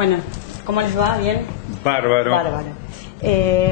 Bueno, ¿cómo les va? ¿Bien? Bárbaro. Bárbaro.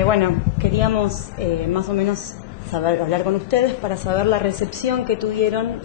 Bueno, queríamos más o menos hablar con ustedes para saber la recepción que tuvieron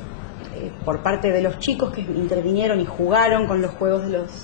por parte de los chicos que intervinieron y jugaron con los juegos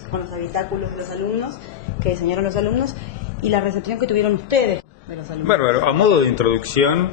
con los habitáculos de los alumnos, que diseñaron los alumnos, y la recepción que tuvieron ustedes de los alumnos. Bárbaro. A modo de introducción,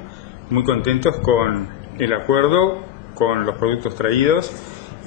muy contentos con el acuerdo, con los productos traídos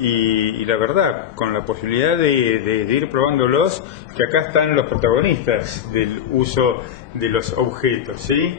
y la verdad, con la posibilidad de ir probándolos, que acá están los protagonistas del uso de los objetos, ¿sí?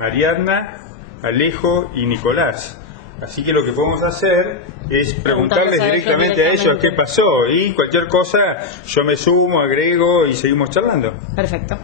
Ariadna, Alejo y Nicolás. Así que lo que podemos hacer es preguntarles directamente a ellos qué pasó, y cualquier cosa yo me sumo, agrego y seguimos charlando. Perfecto.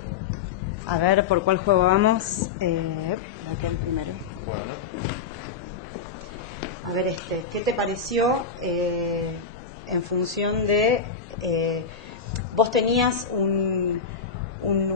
A ver, ¿por cuál juego vamos? Aquel primero. A ver, ¿qué te pareció en función de... vos tenías una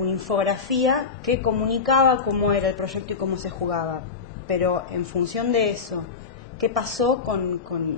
infografía que comunicaba cómo era el proyecto y cómo se jugaba, pero en función de eso, ¿qué pasó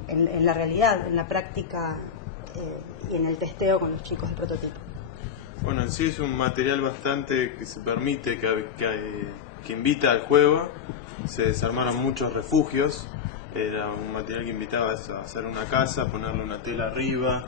en la realidad, en la práctica y en el testeo con los chicos del prototipo? Bueno, en sí es un material bastante que se permite, que invita al juego. Se desarmaron muchos refugios. Era un material que invitaba a hacer una casa, ponerle una tela arriba.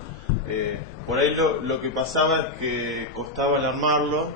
Por ahí lo que pasaba es que costaba el armarlo,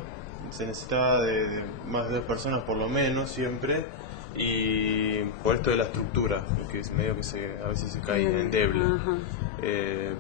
se necesitaba de más de 2 personas por lo menos siempre, y por esto de la estructura, que es medio que a veces se cae endeble.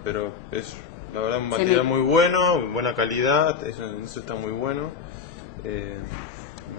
Pero es la verdad un material muy bueno, buena calidad, eso está muy bueno.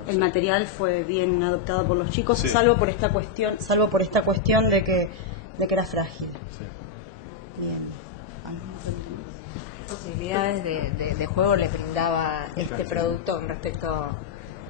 El material fue bien adoptado por los chicos, sí, salvo por esta cuestión de que era frágil. Sí. Bien. ¿Qué posibilidades de juego les brindaba este producto con respecto?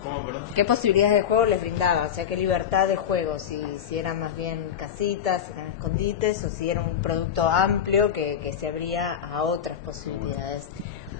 ¿Cómo, perdón? ¿Qué posibilidades de juego les brindaba? O sea, ¿qué libertad de juego? Si eran más bien casitas, si eran escondites, o si era un producto amplio que se abría a otras posibilidades.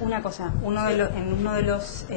Una cosa, en uno de los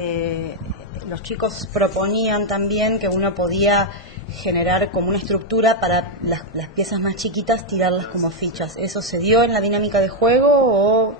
chicos proponían también que uno podía generar como una estructura para las piezas más chiquitas, tirarlas como fichas. ¿Eso se dio en la dinámica de juego o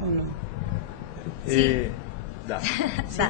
no? Sí. Sí.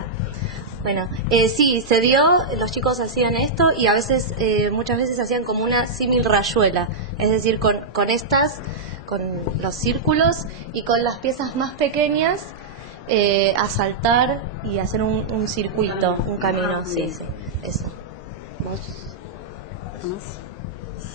Bueno, sí, se dio, los chicos hacían esto y a veces, muchas veces hacían como una símil rayuela, es decir, con los círculos y con las piezas más pequeñas, asaltar y hacer un circuito, un camino, sí, eso. ¿Vos?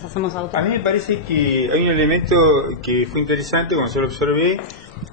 Hacemos auto. A mí me parece que hay un elemento que fue interesante cuando se lo observé,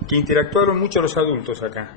que interactuaron mucho los adultos acá.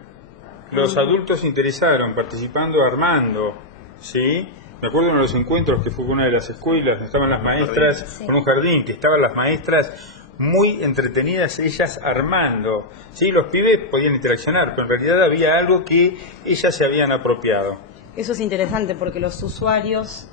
Los adultos se interesaron, participando, armando, ¿sí? Me acuerdo de uno de los encuentros que fue con una de las escuelas, donde estaban las maestras, con un jardín, que estaban las maestras muy entretenidas, ellas armando, ¿sí? Los pibes podían interaccionar, pero en realidad había algo que ellas se habían apropiado. Eso es interesante porque los usuarios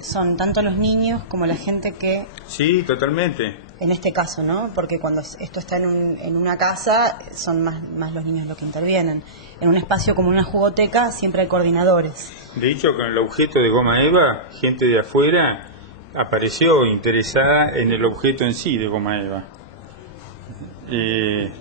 son tanto los niños como la gente que... Sí, totalmente. En este caso, ¿no? Porque cuando esto está en una casa, son más los niños los que intervienen. En un espacio como una jugoteca, siempre hay coordinadores. De hecho, con el objeto de Goma Eva, gente de afuera apareció interesada en el objeto en sí de Goma Eva.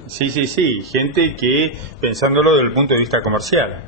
Sí, gente que, pensándolo desde el punto de vista comercial.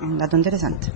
Un dato interesante.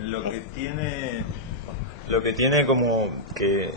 Lo que tiene como que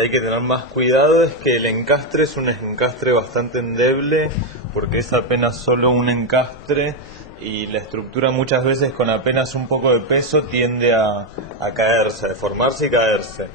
hay que tener más cuidado es que el encastre es un encastre bastante endeble, porque es apenas solo un encastre y la estructura muchas veces con apenas un poco de peso tiende a caerse, a deformarse y caerse.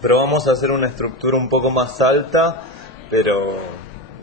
Pero vamos a hacer una estructura un poco más alta, pero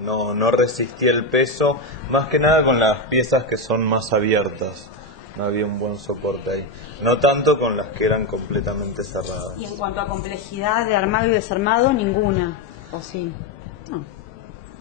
no resistía el peso, más que nada con las piezas que son más abiertas. No había un buen soporte ahí. No tanto con las que eran completamente cerradas. Y en cuanto a complejidad de armado y desarmado, ninguna. ¿O sí?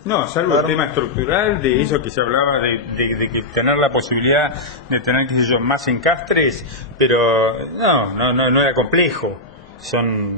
No, salvo el tema estructural, de eso que se hablaba de que tener la posibilidad de tener, qué sé yo, más encastres, pero no era complejo.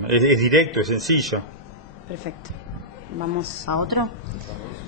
Es directo, es sencillo. Perfecto. ¿Vamos a otro?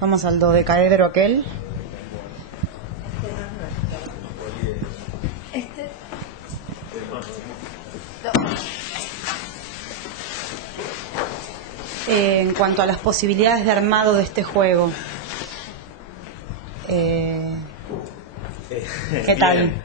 Vamos al dodecaedro aquel. En cuanto a las posibilidades de armado de este juego, ¿Qué tal? Bien.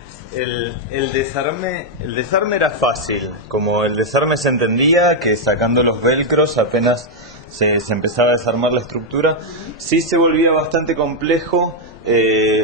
El desarme era fácil, como el desarme se entendía que sacando los velcros apenas se empezaba a desarmar la estructura. Sí se volvía bastante complejo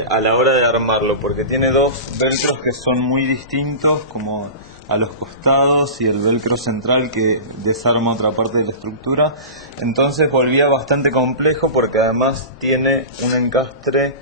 a la hora de armarlo, porque tiene dos velcros que son muy distintos, como a los costados y el velcro central que desarma otra parte de la estructura. Entonces volvía bastante complejo porque además tiene un encastre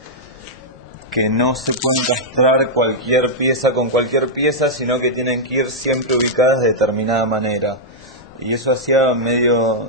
que no se puede encastrar cualquier pieza con cualquier pieza, sino que tienen que ir siempre ubicadas de determinada manera. Y eso hacía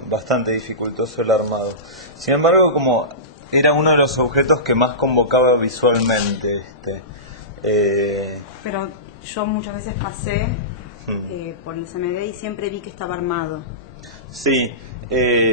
bastante dificultoso el armado. Sin embargo, como era uno de los objetos que más convocaba visualmente, Pero yo muchas veces pasé por el CMD y siempre vi que estaba armado. Sí.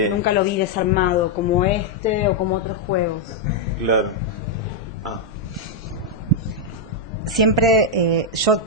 Nunca lo vi desarmado, como este o como otros juegos. Claro. Siempre yo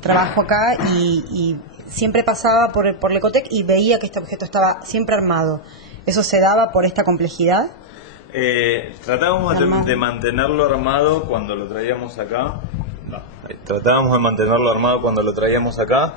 trabajo acá y siempre pasaba por Lecotec y veía que este objeto estaba siempre armado. ¿Eso se daba por esta complejidad? Tratábamos de mantenerlo armado cuando lo traíamos acá. Tratábamos de mantenerlo armado cuando lo traíamos acá.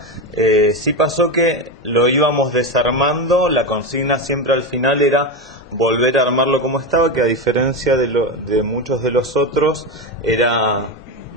Sí pasó que lo íbamos desarmando. La consigna siempre al final era volver a armarlo como estaba, que a diferencia de muchos de los otros era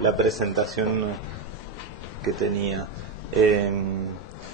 la presentación que tenía.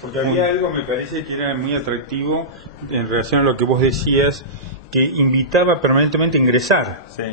Porque había algo, me parece, que era muy atractivo en relación a lo que vos decías, que invitaba permanentemente a ingresar. Sí.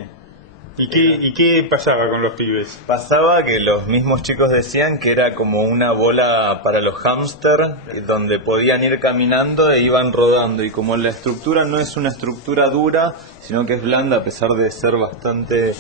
¿Y qué pasaba con los pibes? Pasaba que los mismos chicos decían que era como una bola para los hámster, donde podían ir caminando e iban rodando. Y como la estructura no es una estructura dura, sino que es blanda a pesar de ser bastante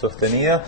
sostenida,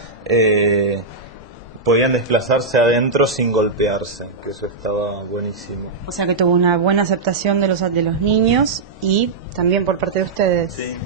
podían desplazarse adentro sin golpearse, que eso estaba buenísimo. O sea que tuvo una buena aceptación de los niños y también por parte de ustedes. Sí.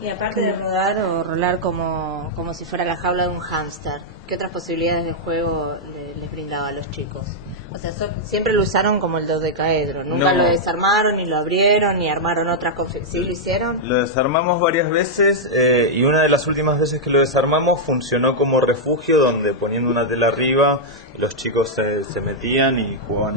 Y aparte de rodar o rolar como si fuera la jaula de un hámster, ¿qué otras posibilidades de juego les brindaba a los chicos? O sea, siempre lo usaron como el dodecaedro, nunca lo desarmaron, ni lo abrieron, ni armaron otras cosas. ¿Sí lo hicieron? Lo desarmamos varias veces y una de las últimas veces que lo desarmamos funcionó como refugio, donde poniendo una tela arriba los chicos se metían y jugaban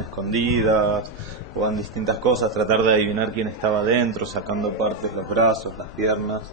escondidas, jugaban distintas cosas, tratar de adivinar quién estaba dentro, sacando partes, los brazos, las piernas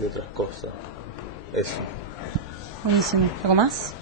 y otras cosas. Eso. Buenísimo. ¿Algo más?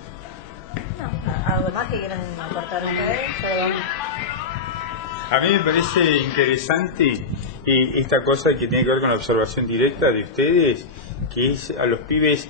No, ¿algo más que quieran aportar ustedes? Perdón. A mí me parece interesante esta cosa que tiene que ver con la observación directa de ustedes, que es a los pibes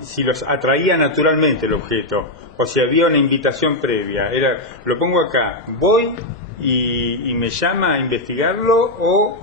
si los atraía naturalmente el objeto, o si había una invitación previa. Era, lo pongo acá, voy y me llama a investigarlo, o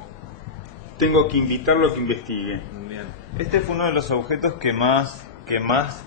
tengo que invitarlo a que investigue. Bien. Este fue uno de los objetos que más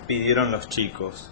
pidieron los chicos.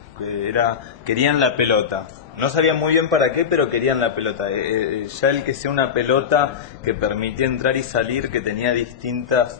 Querían la pelota. No sabían muy bien para qué, pero querían la pelota. Ya el que sea una pelota que permitía entrar y salir, que tenía distintas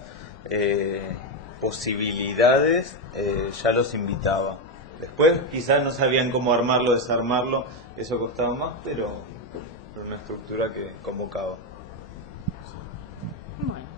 posibilidades, ya los invitaba. Después quizás no sabían cómo armarlo, desarmarlo, eso costaba más, pero era una estructura que convocaba. Bueno.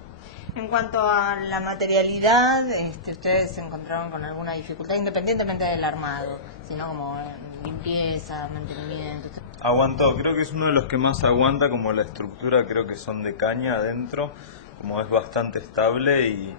En cuanto a la materialidad, ¿ustedes se encontraron con alguna dificultad, independientemente del armado, sino como limpieza, mantenimiento? Aguantó, creo que es uno de los que más aguanta, como la estructura creo que son de caña adentro, como es bastante estable y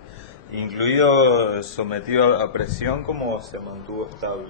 incluido sometido a presión, como se mantuvo estable.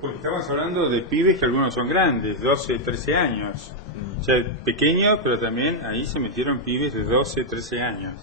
Porque estamos hablando de pibes que algunos son grandes, 12, 13 años. O sea, pequeños, pero también ahí se metieron pibes de 12, 13 años.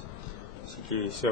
Así que eso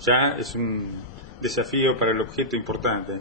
ya es un desafío para el objeto importante.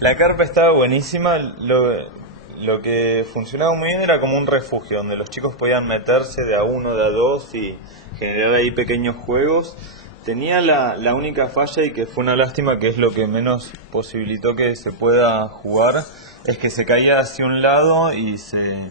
La carpa estaba buenísima, lo que funcionaba muy bien era como un refugio, donde los chicos podían meterse de a uno, de a dos y generar ahí pequeños juegos. Tenía la única falla, y que fue una lástima, que es lo que menos posibilitó que se pueda jugar, es que se caía hacia un lado y se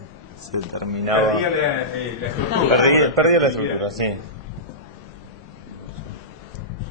terminaba. Perdía la estructura. Perdía la estructura, sí.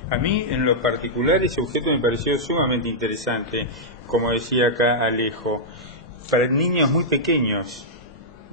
A mí, en lo particular, ese objeto me pareció sumamente interesante, como decía acá Alejo, para niños muy pequeños,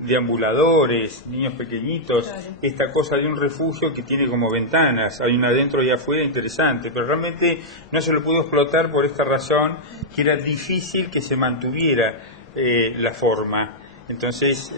deambuladores, niños pequeñitos, esta cosa de un refugio que tiene como ventanas, hay una adentro y afuera interesante, pero realmente no se lo pudo explotar por esta razón, que era difícil que se mantuviera la forma. Entonces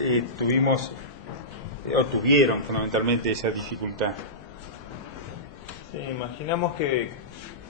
tuvieron fundamentalmente esa dificultad. Sí, imaginamos que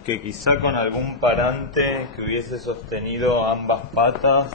quizá con algún parante que hubiese sostenido ambas patas,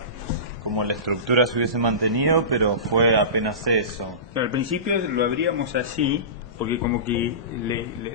como la estructura se hubiese mantenido, pero fue apenas eso. Pero al principio lo abríamos así, porque como que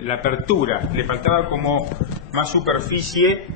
la apertura, le faltaba como más superficie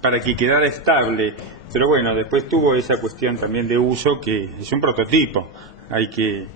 para que quedara estable. Pero bueno, después tuvo esa cuestión también de uso, que es un prototipo, hay que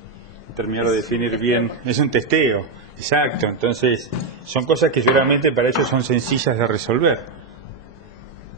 terminarlo de definir bien, es un testeo, exacto. Entonces son cosas que seguramente para ellos son sencillas de resolver,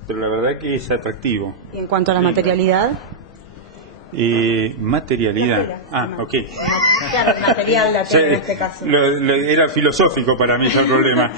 pero la verdad que es atractivo. ¿Y en cuanto a la materialidad? Materialidad. Ok. Claro, material la tela en este caso. Era filosófico para mí ese problema.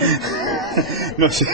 No sé,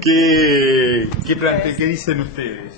¿qué dicen ustedes?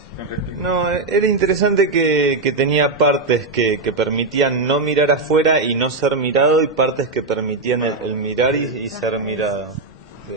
No, era interesante que tenía partes que permitían no mirar afuera y no ser mirado, y partes que permitían el mirar y ser mirado.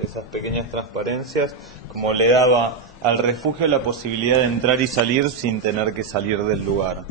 Esas pequeñas transparencias, como le daba al refugio la posibilidad de entrar y salir sin tener que salir del lugar.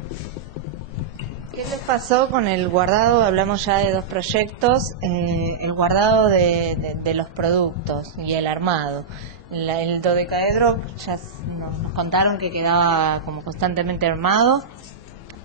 ¿Qué les pasó con el guardado? Hablamos ya de 2 proyectos, el guardado de los productos y el armado. El dodecaedro ya nos contaron que quedaba como constantemente armado.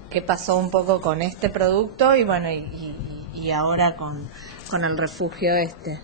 ¿Qué pasó un poco con este producto y bueno y ahora con el refugio este?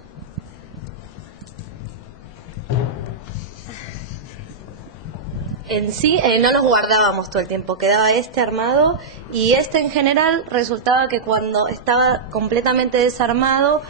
En sí no los guardábamos todo el tiempo, quedaba este armado, y este en general resultaba que cuando estaba completamente desarmado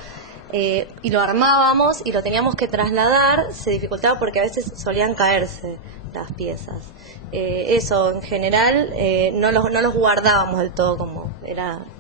y lo armábamos y lo teníamos que trasladar, se dificultaba porque a veces solían caerse las piezas. Eso en general no los guardábamos del todo, como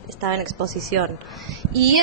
estaba en exposición. Y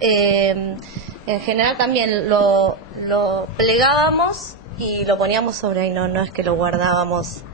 en general también lo plegábamos y lo poníamos sobre ahí, no es que lo guardábamos.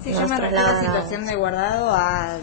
Sí, yo me refiero a la situación de guardado a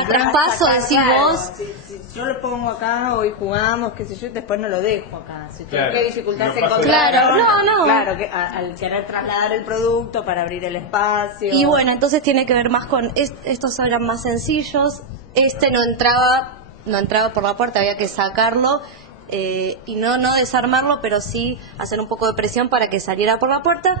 traspaso, decís vos. Si yo lo pongo acá, hoy jugamos, qué sé yo, después no lo dejo acá. Si claro, qué dificultad se encontraron. encontraron. Claro, que al querer trasladar el producto para abrir el espacio. Y bueno, entonces tiene que ver más con estos eran más sencillos. Este no entraba por la puerta, había que sacarlo. Y no desarmarlo, pero sí hacer un poco de presión para que saliera por la puerta.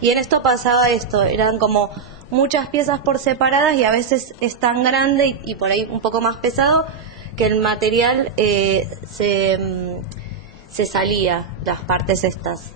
Y en esto pasaba esto, eran como muchas piezas por separadas y a veces es tan grande y por ahí un poco más pesado que el material se salía, las partes estas.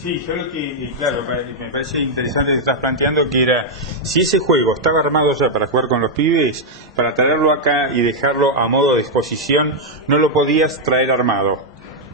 Sí, yo lo que, claro, me parece interesante que estás planteando, que era, si ese juego estaba armado ya para jugar con los pibes, para traerlo acá y dejarlo a modo de exposición, no lo podías traer armado.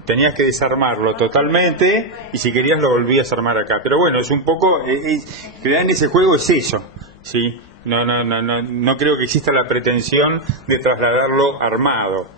Tenías que desarmarlo totalmente y si querías lo volvías a armar acá. Pero bueno, es un poco, en ese juego es eso, ¿sí? No creo que exista la pretensión de trasladarlo armado,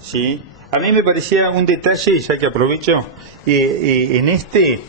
¿sí? A mí me parecía un detalle, ya que aprovecho, en este,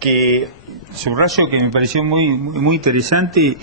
que subrayo que me pareció muy interesante,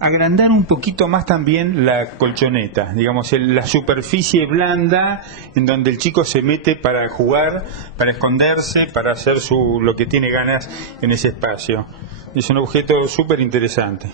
agrandar un poquito más también la colchoneta, digamos, la superficie blanda en donde el chico se mete para jugar, para esconderse, para hacer lo que tiene ganas en ese espacio. Es un objeto súper interesante.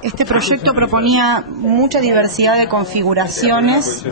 Este proyecto proponía mucha diversidad de configuraciones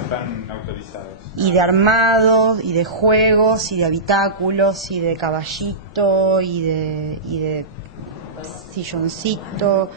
y de armados, y de juegos, y de habitáculos, y de caballito, y de silloncito.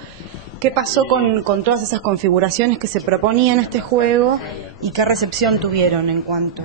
¿Qué pasó con todas esas configuraciones que se proponían en este juego y qué recepción tuvieron en cuanto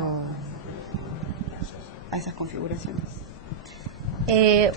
a esas configuraciones?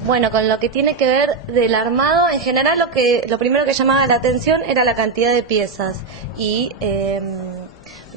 Bueno, con lo que tiene que ver del armado, en general lo primero que llamaba la atención era la cantidad de piezas y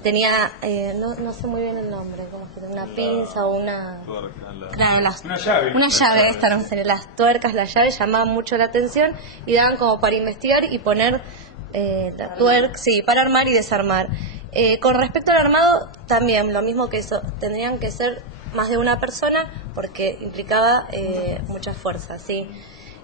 tenía, no sé muy bien el nombre, ¿cómo se llama? Una pinza o una... Una llave, esta no sé, las tuercas, las llaves llamaban mucho la atención y daban como para investigar y poner la tuerca, sí, para armar y desarmar. Con respecto al armado, también lo mismo que eso, tendrían que ser más de una persona porque implicaba mucha fuerza, ¿sí?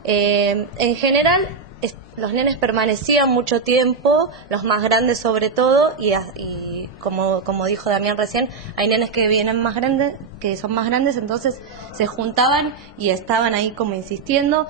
En general los nenes permanecían mucho tiempo, los más grandes sobre todo, y como dijo Damián recién, hay nenes que vienen más grandes, que son más grandes, entonces se juntaban y estaban ahí como insistiendo.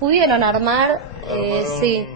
Pudieron armar, sí.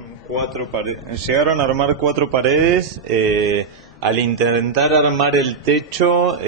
Llegaron a armar 4 paredes. Al intentar armar el techo,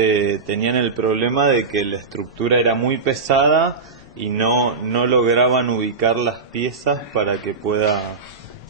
tenían el problema de que la estructura era muy pesada y no lograban ubicar las piezas para que pueda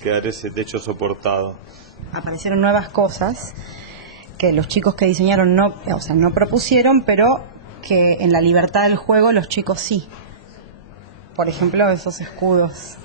quedar ese techo soportado. Aparecieron nuevas cosas que los chicos que diseñaron no propusieron, pero que en la libertad del juego los chicos sí. Por ejemplo, esos escudos.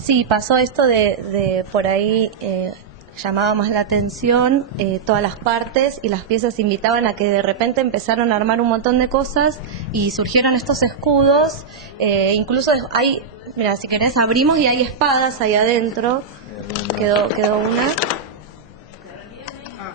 Sí, pasó esto de por ahí, llamaba más la atención todas las partes, y las piezas invitaban a que de repente empezaron a armar un montón de cosas y surgieron estos escudos. Incluso hay, mira, si querés abrimos y hay espadas ahí adentro. Quedó una.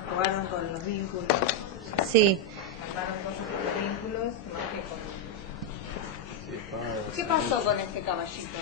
Jugaron con los vínculos. Sí. Armaron cosas con los vínculos más que con... ¿Qué pasó con este caballito?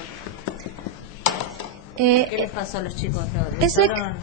¿Qué les pasó a los chicos?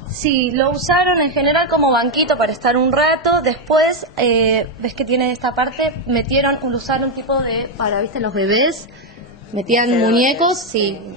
Sí, lo usaron en general como banquito para estar un rato. Después, ves que tiene esta parte, usaron tipo para, ¿viste? Los bebés, metían muñecos, sí,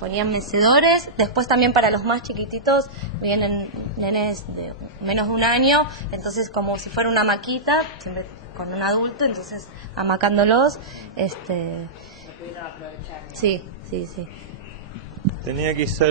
ponían mecedores. Después también para los más chiquititos, vienen nenes de menos de 1 año, entonces como si fuera una maquita, siempre con un adulto, entonces amacándolos. Sí. Tenía quizá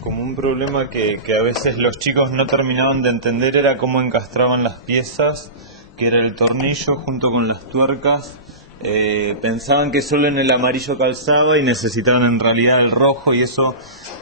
como un problema que a veces los chicos no terminaban de entender, era cómo encastraban las piezas, que era el tornillo junto con las tuercas. Pensaban que solo en el amarillo calzaba y necesitaban en realidad el rojo, y eso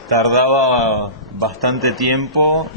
tardaba bastante tiempo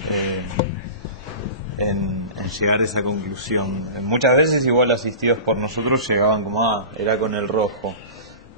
en llegar a esa conclusión. Muchas veces, igual asistidos por nosotros, llegaban como, era con el rojo.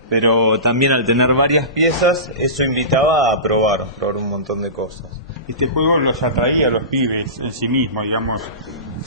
Pero también al tener varias piezas, eso invitaba a probar un montón de cosas. Este juego los atraía a los pibes en sí mismo, digamos.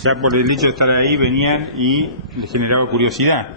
Ya por el hecho de estar ahí venían y les generaba curiosidad.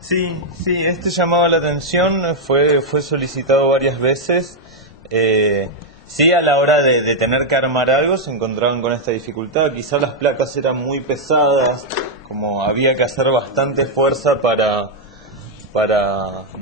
Sí, este llamaba la atención, fue solicitado varias veces. Sí, a la hora de tener que armar algo se encontraban con esta dificultad. Quizá las placas eran muy pesadas, como había que hacer bastante fuerza para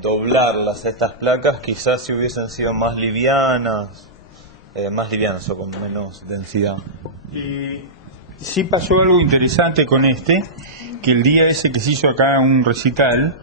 doblarlas, estas placas. Quizás si hubiesen sido más livianas o con menos densidad. Y sí pasó algo interesante con que el día ese que se hizo acá un recital,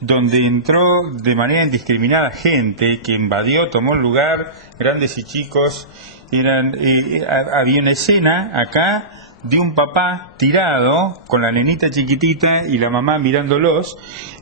donde entró de manera indiscriminada gente que invadió, tomó el lugar, grandes y chicos, había una escena acá de un papá tirado con la nenita chiquitita y la mamá mirándolos,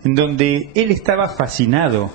en donde él estaba fascinado.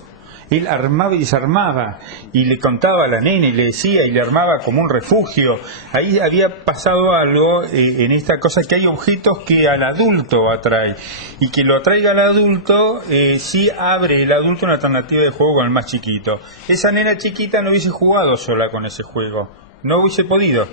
Él armaba y desarmaba y le contaba a la nena y le decía y le armaba como un refugio. Ahí había pasado algo en esta cosa, que hay objetos que al adulto atrae, y que lo atraiga al adulto sí abre el adulto una alternativa de juego con el más chiquito. Esa nena chiquita no hubiese jugado sola con ese juego, no hubiese podido,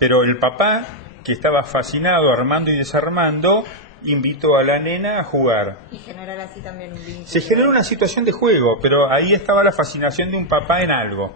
pero el papá, que estaba fascinado armando y desarmando, invitó a la nena a jugar. Y generar así también un vínculo. Se generó una situación de juego, pero ahí estaba la fascinación de un papá en algo,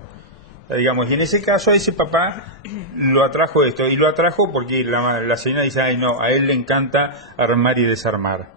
digamos, y en ese caso a ese papá lo atrajo esto, y lo atrajo porque la señora dice, ay no, a él le encanta armar y desarmar.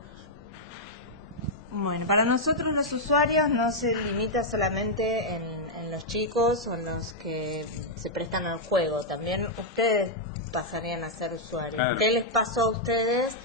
Bueno, para nosotros los usuarios no se limita solamente en los chicos o en los que se prestan al juego, también ustedes pasarían a ser usuarios. Claro. ¿Qué les pasó a ustedes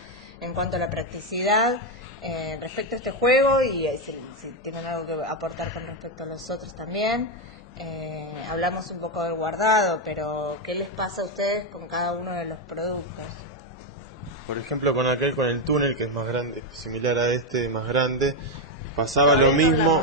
en cuanto a la practicidad respecto a este juego? Y si tienen algo que aportar con respecto a los otros también. Hablamos un poco del guardado, pero ¿qué les pasa a ustedes con cada uno de los productos? Por ejemplo, con el túnel, que es más grande, similar a más grande, pasaba lo mismo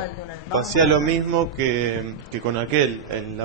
que con aquel. En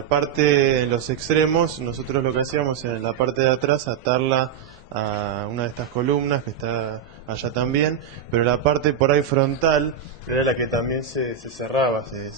los extremos, nosotros lo que hacíamos en la parte de atrás, atarla a una de estas columnas que está allá también, pero la parte por ahí frontal era la que también se cerraba, se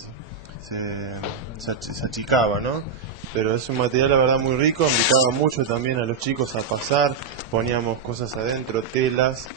achicaba, ¿no? Pero es un material, la verdad, muy rico, invitaba mucho también a los chicos a pasar, poníamos cosas adentro, telas,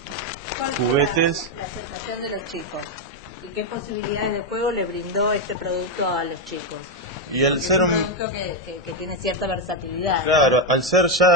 juguetes. La sensación de los chicos. ¿Y qué posibilidades de juego le brindó este producto a los chicos? Y al Porque ser es un producto que tiene cierta versatilidad. Claro, al ser ya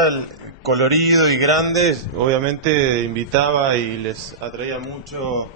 colorido y grande, obviamente invitaba y les atraía mucho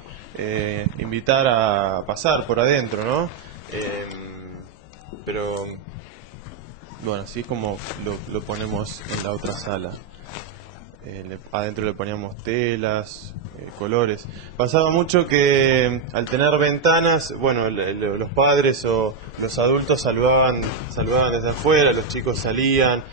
invitar a pasar por adentro, ¿no? Pero bueno, así es como lo ponemos en la otra sala. Adentro le poníamos telas, colores. Pasaba mucho que al tener ventanas, bueno, los padres o los adultos saludaban desde afuera, los chicos salían,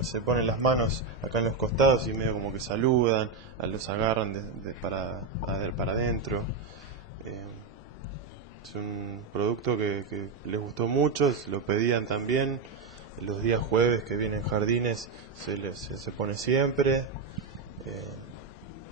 se ponen las manos acá en los costados y medio como que saludan, los agarran para adentro. Es un producto que les gustó mucho, lo pedían también. Los días jueves que vienen jardines se pone siempre.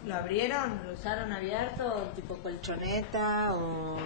¿Lo abrieron? ¿Lo usaron abierto? ¿Tipo colchoneta? O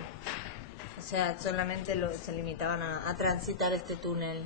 sea, solamente se limitaban a transitar este túnel.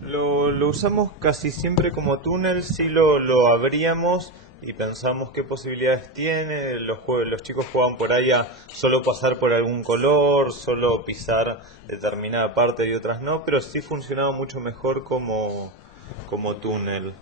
Lo usamos casi siempre como túnel, sí lo abríamos y pensamos qué posibilidades tiene. Los chicos juegan por ahí a solo pasar por algún color, solo pisar determinada parte y otras no, pero sí funcionaba mucho mejor como túnel.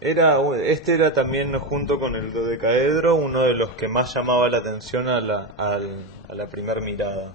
Este era también, junto con el dodecaedro, uno de los que más llamaba la atención a la primera mirada,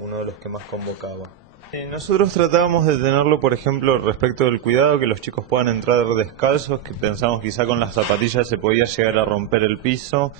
uno de los que más convocaba. Nosotros tratábamos de tenerlo, por ejemplo, respecto del cuidado, que los chicos puedan entrar descalzos, que pensamos quizá con las zapatillas se podía llegar a romper el piso,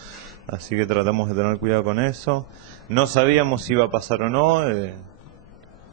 así que tratamos de tener cuidado con eso. No sabíamos si iba a pasar o no,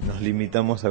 nos limitamos a...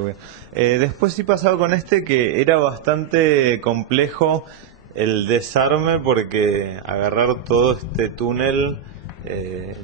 después sí pasaba con este, que era bastante complejo el desarme, porque agarrar todo este túnel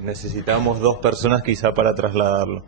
necesitábamos 2 personas quizá para trasladarlo.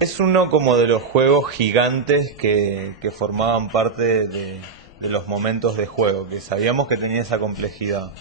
Es uno como de los juegos gigantes que formaban parte de los momentos de juego, que sabíamos que tenía esa complejidad.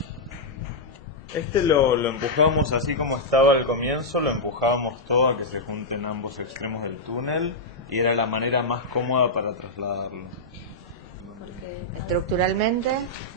Este lo empujábamos así como estaba al comienzo, lo empujábamos todo a que se junten ambos extremos del túnel y era la manera más cómoda para trasladarlo. Estructuralmente,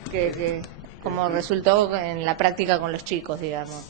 que como resultó en la práctica con los chicos, digamos.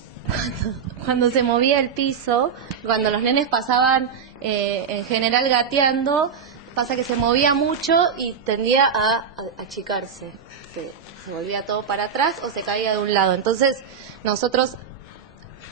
Cuando se movía el piso, cuando los nenes pasaban en general gateando, pasa que se movía mucho y tendía a achicarse, se volvía todo para atrás o se caía de un lado. Entonces nosotros,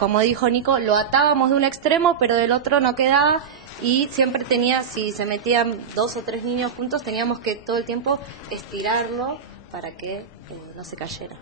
como dijo Nico, lo atábamos de un extremo pero del otro no quedaba, y siempre si se metían 2 o 3 niños juntos, teníamos que todo el tiempo estirarlo para que no se cayera.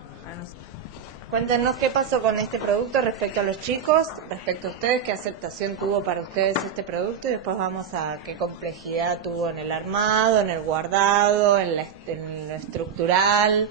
Cuéntenos qué pasó con este producto respecto a los chicos, respecto a ustedes, qué aceptación tuvo para ustedes este producto, y después vamos a qué complejidad tuvo en el armado, en el guardado, en lo estructural.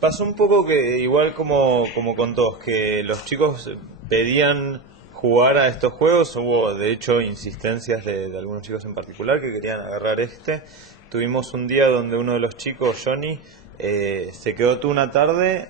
Pasó un poco que igual como con todos, que los chicos pedían jugar a estos juegos. Hubo de hecho insistencias de algunos chicos en particular que querían agarrar este. Tuvimos un día donde uno de los chicos, Johnny, se quedó toda una tarde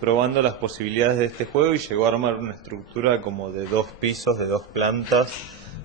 probando las posibilidades de este juego y llegó a armar una estructura como de 2 pisos, de 2 plantas,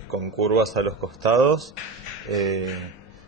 con curvas a los costados.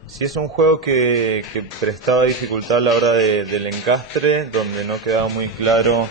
Sí, es un juego que prestaba dificultad a la hora del encastre, donde no quedaba muy claro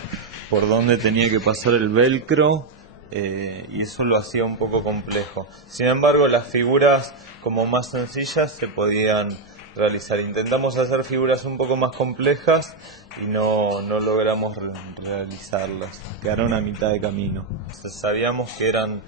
por dónde tenía que pasar el velcro, y eso lo hacía un poco complejo. Sin embargo, las figuras como más sencillas se podían realizar. Intentamos hacer figuras un poco más complejas y no logramos realizarlas. Quedaron a mitad de camino. Sabíamos que eran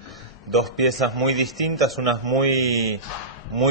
2 piezas muy distintas, unas muy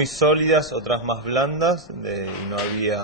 sólidas, otras más blandas, y no había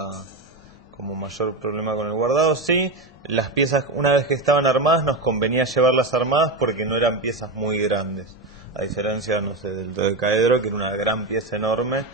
como mayor problema con el guardado. Sí, las piezas, una vez que estaban armadas, nos convenía llevarlas armadas porque no eran piezas muy grandes, a diferencia, no sé, del dodecaedro, que era una gran pieza enorme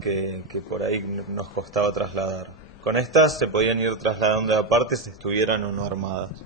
que por ahí nos costaba trasladar. Con estas se podían ir trasladando de aparte si estuvieran o no armadas.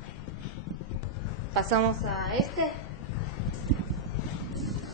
Pasamos a este.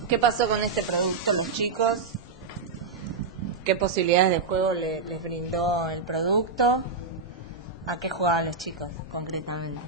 ¿Qué pasó con este producto, los chicos? ¿Qué posibilidades de juego les brindó el producto? ¿A qué jugaban los chicos concretamente?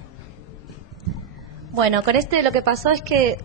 Bueno, con este lo que pasó es que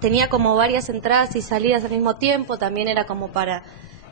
tenía como varias entradas y salidas al mismo tiempo, también era como para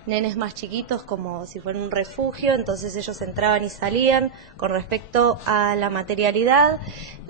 nenes más chiquitos como si fuera un refugio, entonces ellos entraban y salían. Con respecto a la materialidad,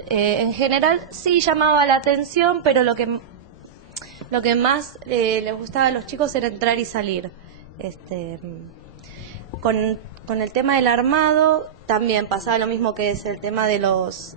en general sí llamaba la atención, pero lo que más les gustaba a los chicos era entrar y salir. Con el tema del armado también pasaba lo mismo, que es el tema de los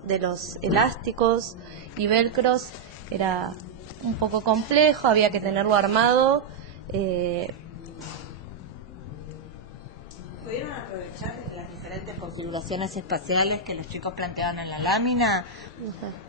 elásticos y velcros. Era un poco complejo, había que tenerlo armado. ¿Pudieron aprovechar las diferentes configuraciones espaciales que los chicos planteaban en la lámina?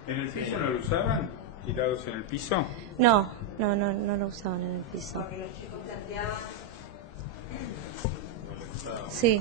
¿En el piso no lo usaban? ¿Tirados en el piso? No lo usaban en el piso. Porque los chicos planteaban... Sí.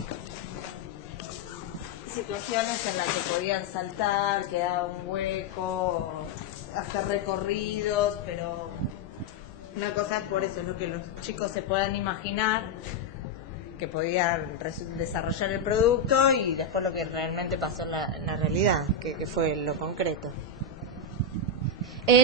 situaciones en las que podían saltar, quedaba un hueco, hacer recorridos, pero una cosa es por eso, es lo que los chicos se puedan imaginar que podían desarrollar el producto, y después lo que realmente pasó en la realidad, que fue lo concreto.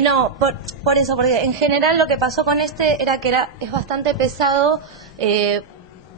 No, por eso, porque en general lo que pasó con era que es bastante pesado,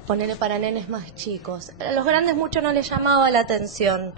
ponerle para nenes más chicos. A los grandes mucho no les llamaba la atención.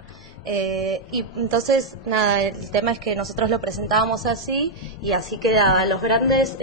Y entonces, nada, el tema es que nosotros lo presentábamos así y así quedaba. Los grandes,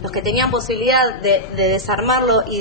los que tenían posibilidad de desarmarlo y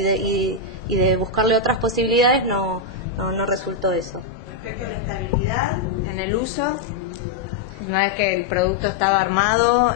de buscarle otras posibilidades, no resultó eso. Respecto a la estabilidad en el uso, una vez que el producto estaba armado,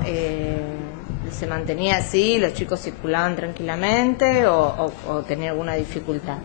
¿se mantenía así? ¿Los chicos circulaban tranquilamente o tenía alguna dificultad?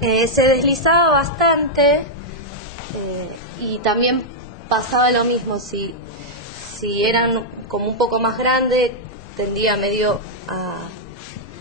Se deslizaba bastante. Y también pasaba lo mismo, si eran como un poco más grandes, tendía medio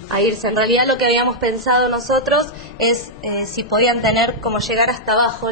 a irse. En realidad lo que habíamos pensado nosotros es si podían tener como llegar hasta abajo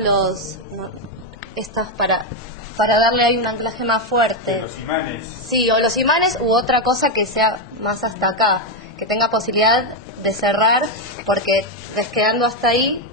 estas para darle ahí un anclaje más fuerte. Los imanes. Sí, o los imanes u otra cosa que sea más hasta acá, que tenga posibilidad de cerrar, porque quedando hasta ahí,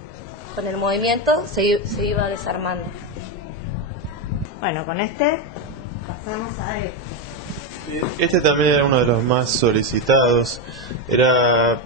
con el movimiento se iba desarmando. Bueno, con este pasamos a este. Este también era uno de los más solicitados. Era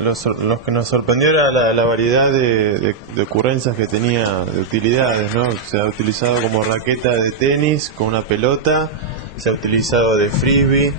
los que nos sorprendió era la variedad de ocurrencias que tenía, de utilidades, ¿no? Se ha utilizado como raqueta de tenis con una pelota, se ha utilizado de frisbee,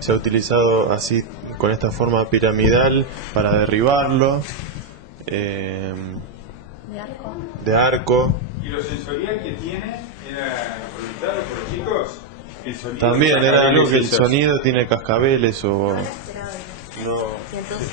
se ha utilizado así con esta forma piramidal para derribarlo. De arco. ¿Y lo sensorial que tiene era aprovechado por los chicos? El sonido, también era algo que el esos. sonido tiene cascabeles o... No. Y entonces,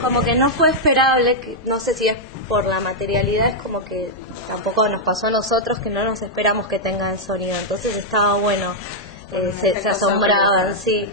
como que no fue esperable, que no sé si es por la materialidad, es como que tampoco nos pasó a nosotros que no nos esperamos que tengan sonido, entonces estaba bueno, se asombraban, sí.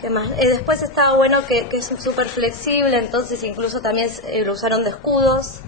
¿Qué más? Después estaba bueno que es súper flexible, entonces incluso también lo usaron de escudos,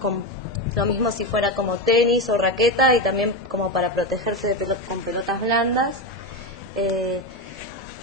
con lo mismo si fuera como tenis o raqueta, y también como para protegerse con pelotas blandas.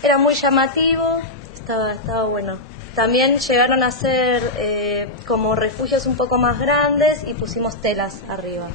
Era muy llamativo, estaba bueno. También llegaron a ser como refugios un poco más grandes y pusimos telas arriba.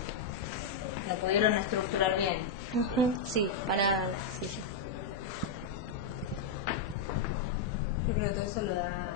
¿La pudieron estructurar bien? Sí, sí. Yo creo que todo eso lo da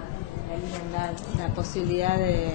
la posibilidad de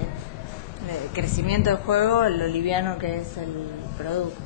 crecimiento del juego, lo liviano que es el producto.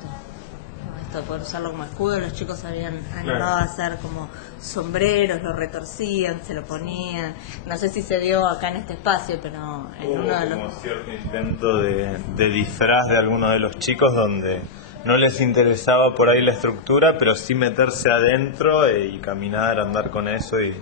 Esto de poder usarlo como escudo, los chicos habían animado a hacer como sombreros, lo retorcían, se lo ponían. No sé si se dio acá en este espacio, pero en uno de los... como cierto intento de disfraz de alguno de los chicos donde no les interesaba por ahí la estructura, pero sí meterse adentro y caminar, andar con eso y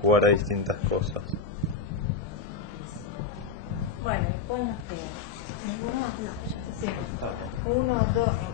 jugar a distintas cosas. Bueno, después nos queda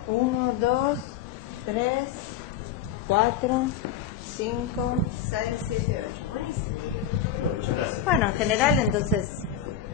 1, 2, 3, 4, 5, 6, 7, 8. Bueno, en general, entonces,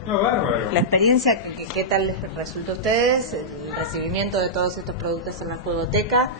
No, bárbaro. la experiencia, ¿qué tal les resultó a ustedes? El recibimiento de todos estos productos en la juegoteca,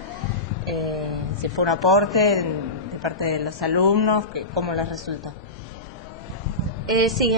si fue un aporte de parte de los alumnos, ¿cómo les resultó? Sí,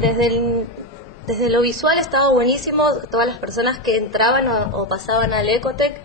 desde lo visual estaba buenísimo. Todas las personas que entraban o pasaban al Ecotec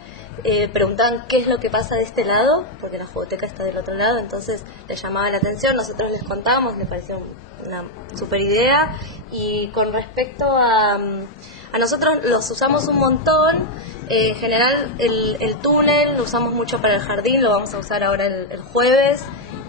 preguntaban qué es lo que pasa de este lado, porque la jugoteca está del otro lado, entonces les llamaba la atención, nosotros les contábamos, les pareció una super idea. Y con respecto a nosotros los usamos un montón, en general el túnel lo usamos mucho para el jardín, lo vamos a usar ahora el jueves,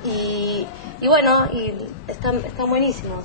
y bueno, y están buenísimos.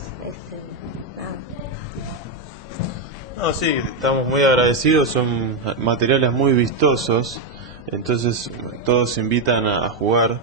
Nada. No, sí, estamos muy agradecidos, son materiales muy vistosos, entonces todos se invitan a jugar.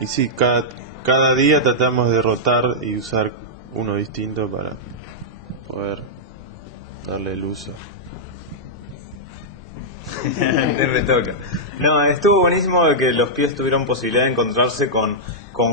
Y sí, cada día tratamos de rotar y usar uno distinto para poder darle el uso. Me toca. No, estuvo buenísimo que los pibes tuvieron posibilidad de encontrarse con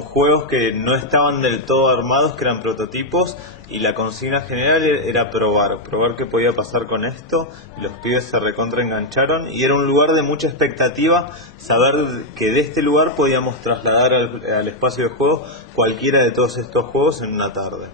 juegos que no estaban del todo armados, que eran prototipos, y la consigna general era probar qué podía pasar con esto. Los pibes se recontra engancharon y era un lugar de mucha expectativa, saber que de este lugar podíamos trasladar al espacio de juego cualquiera de todos estos juegos en una tarde.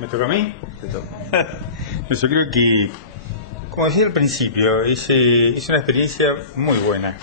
¿Me toca a mí? Te toca. Yo creo que, como decía al principio, es una experiencia muy buena,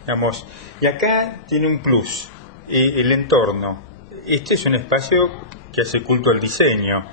digamos. Y acá tiene un plus, el entorno. Este es un espacio que hace culto al diseño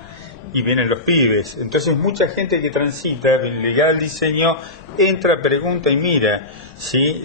y vienen los pibes. Entonces mucha gente que transita, ligada al diseño, entra, pregunta y mira, ¿sí?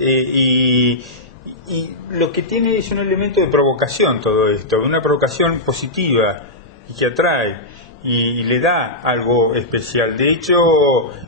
Y lo que tiene es un elemento de provocación todo esto, una provocación positiva y que atrae. Y le da algo especial. De hecho,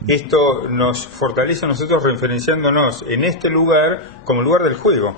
esto nos fortalece a nosotros referenciándonos en este lugar como lugar del juego.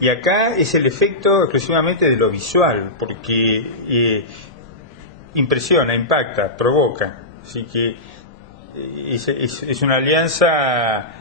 Y acá es el efecto exclusivamente de lo visual, porque impresiona, impacta, provoca. Así que es una alianza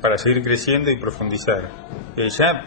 para seguir creciendo y profundizar. Ya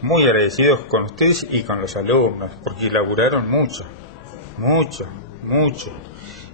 muy agradecidos con ustedes y con los alumnos, porque laburaron mucho.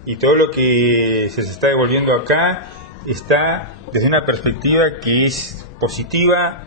Y todo lo que se está devolviendo acá está desde una perspectiva que es positiva,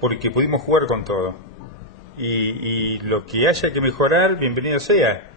porque pudimos jugar con todo. Y lo que haya que mejorar, bienvenido sea,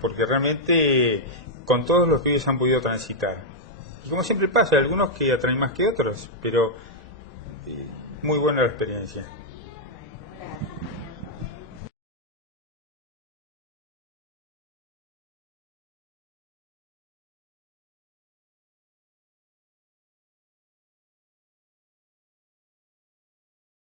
porque realmente con todos los pibes han podido transitar. Y como siempre pasa, hay algunos que atraen más que otros, pero muy buena la experiencia.